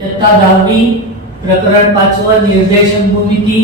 इयत्ता 10वी प्रकरण 5 निर्देशक भूमिती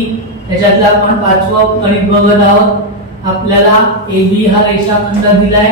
त्याच्यातला आपण 5वं गणित बघत आहोत। आपल्याला AB हा रेषाखंड दिलाय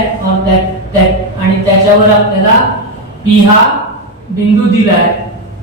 आणि त्याच्यावर आपल्याला P हा बिंदू दिलाय।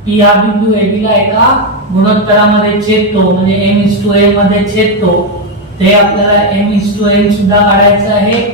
P हा बिंदू AB ला एका गुणोत्तरामध्ये छेदतो म्हणजे m:n मध्ये छेदतो। ते आपल्याला m:n सुद्धा काढायचं आहे।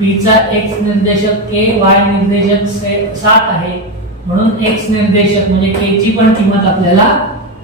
P चा x निर्देशक k y निर्देशक 7 आहे म्हणून x निर्देशक म्हणजे k ची पण किंमत आपल्याला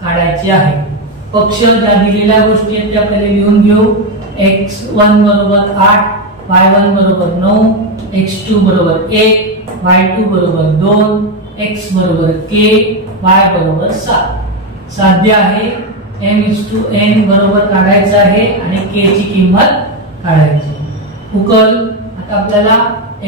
काढायची आहे। पक्ष ज्या दिलेल्या गोष्टी आहेत त्या पहिले लिहून घेऊ। x1 बरोबर 8 y1 बरोबर 9 x2 बरोबर 1 y2 बरोबर 2 x बरोबर k y बरोबर 7। साध्य आहे m:n बरोबर काढायचं आहे आणि k ची किंमत काढायची। उकल आता आपल्याला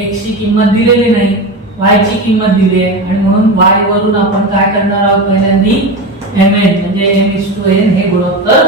x ची किंमत दिलेली नाही, y ची किंमत दिली आहे आणि म्हणून y वरून आपण काय करणार आहोत, पहिल्यांदी mn म्हणजे m:n हे गुणोत्तर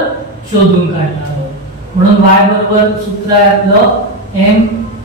शोधून काढणार आहोत। म्हणून y बरोबर सूत्र आहे आपलं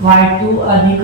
my2 अधिक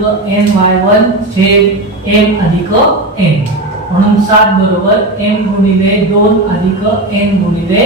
my1 छेद m अधिक n। म्हणून 7 बरोबर m गुणिले 2 अधिक n गुणिले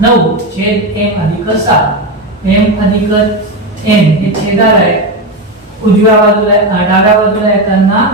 9 छेद m अधिक 7। m अधिक n हे छेदार आहे, उजव्या बाजूला डाव्या बाजूला येताना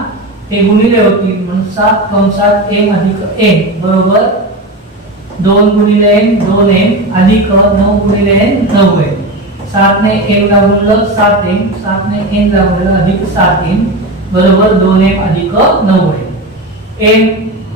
ते गुणिले होतील म्हणून 7 कंसात m अधिक n बरोबर 2 गुणिले n 2m अधिक 9 गुणिले n 9m। 7 ने m ला गुणलं 7m, 7 ने n ला गुणलं अधिक 7m बरोबर 2m अधिक 9m। n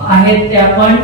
आहेत ते आपण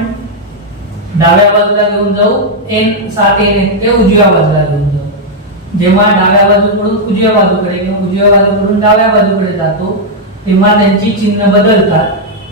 डाव्या बाजूला घेऊन जाऊ, n 7n ते उजव्या बाजूला घेऊन जाऊ। जेव्हा डाव्या बाजूकडून उजव्या बाजूकडे किंवा उजव्या बाजूकडून डाव्या बाजूकडे जातो तेव्हा त्यांची चिन्ह बदलतात।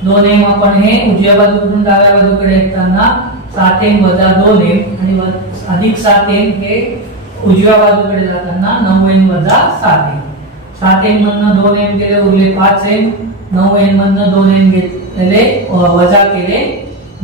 2m आपण हे उजव्या बाजूकडून डाव्या बाजूकडे येताना 7m वजा 2m आणि अधिक 7m हे उजव्या बाजूकडे जाताना 9m वजा 7m। 7m मधनं 2m गेले उरले 5m, 9m मधनं 2m घेतलेले वजा केले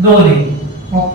2m।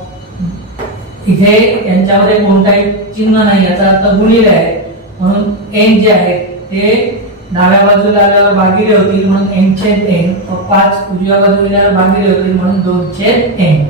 इथे यांच्यामध्ये कोणताही चिन्ह नाही, याचा अर्थ गुणिले आहे म्हणून n जे आहे ते डाव्या बाजूला आल्यावर भागिले होतील म्हणून n/n, 5 उजव्या बाजूला आल्यावर भागिले होतील म्हणून 2/n।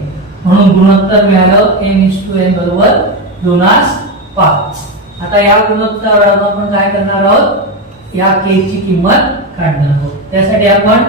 म्हणून गुणोत्तर मिळालं m:n बरोबर 2:5। आता या गुणोत्तरावर आपण काय करणार आहोत, या k ची किंमत काढणार आहोत। त्यासाठी आपण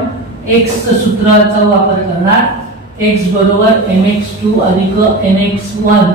x सूत्राचा वापर करणार। x बरोबर mx2 अधिक nx1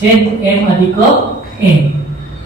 छेद m अधिक n।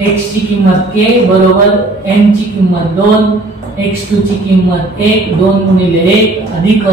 x ची किंमत k बरोबर m ची किंमत 2 x2 ची किंमत 1 2 गुणिले 1 अधिक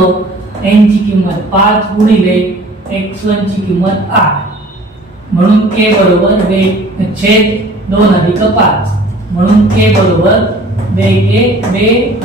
n ची किंमत 5 गुणिले x1 ची किंमत 8 म्हणून k बरोबर छेद 2 अधिक 5 म्हणून k बरोबर 2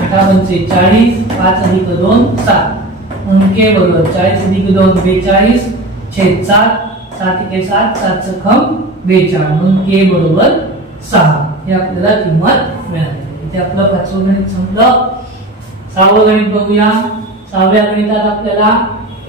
8 40 5 अधिक 2 7 म्हणून k बरोबर 40 अधिक 2 42 छेद 7 7 1 7 7 6 42 म्हणून k बरोबर 6 हे आपल्याला किंमत मिळाली। इथे आपलं 5वं गणित संपलं। 6वं गणित बघूया। 6व्या गणितात आपल्याला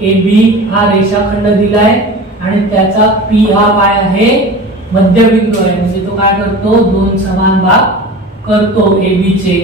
AB हा रेषाखंड दिलाय आणि त्याचा P हा काय आहे, मध्यबिंदू आहे म्हणजे तो काय करतो, दोन समान भाग करतो AB चे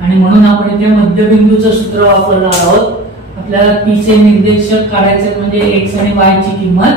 आणि म्हणून आपण इथे मध्यबिंदूचं सूत्र वापरणार आहोत। आपल्याला P चे निर्देशक काढायचे म्हणजे x आणि y ची किंमत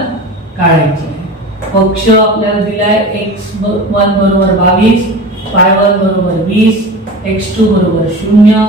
काढायची आहे। पक्ष आपल्याला दिलाय x1 बरोबर 22 y1 बरोबर 20 x2 बरोबर 0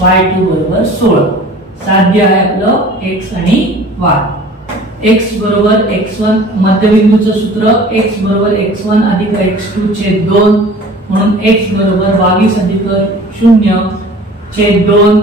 y2 बरोबर 16। साध्य आहे आपलं x आणि y। x बरोबर x1 मध्यबिंदूचं सूत्र x बरोबर x1 अधिक x2 छेद 2 म्हणून x बरोबर 22 अधिक 0 छेद 2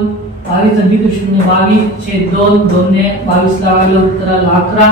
22 अधिक 0 22 छेद 2 2 ने 22 ला वाढलं उत्तराला 11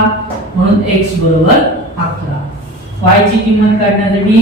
म्हणून x बरोबर 11। y ची किंमत काढण्यासाठी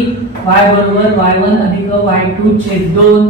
y बरोबर y1 अधिक y2 छेद 2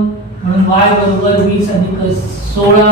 म्हणून y बरोबर 20 अधिक 16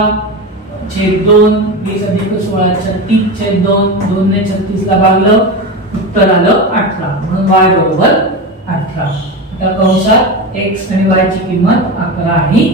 छेद 2 20 अधिक 16 36 छेद 2 2 ने 36 ला भागलं उत्तर आलं 18 म्हणून y बरोबर 18। आता कंसात x आणि y ची किंमत 11 आणि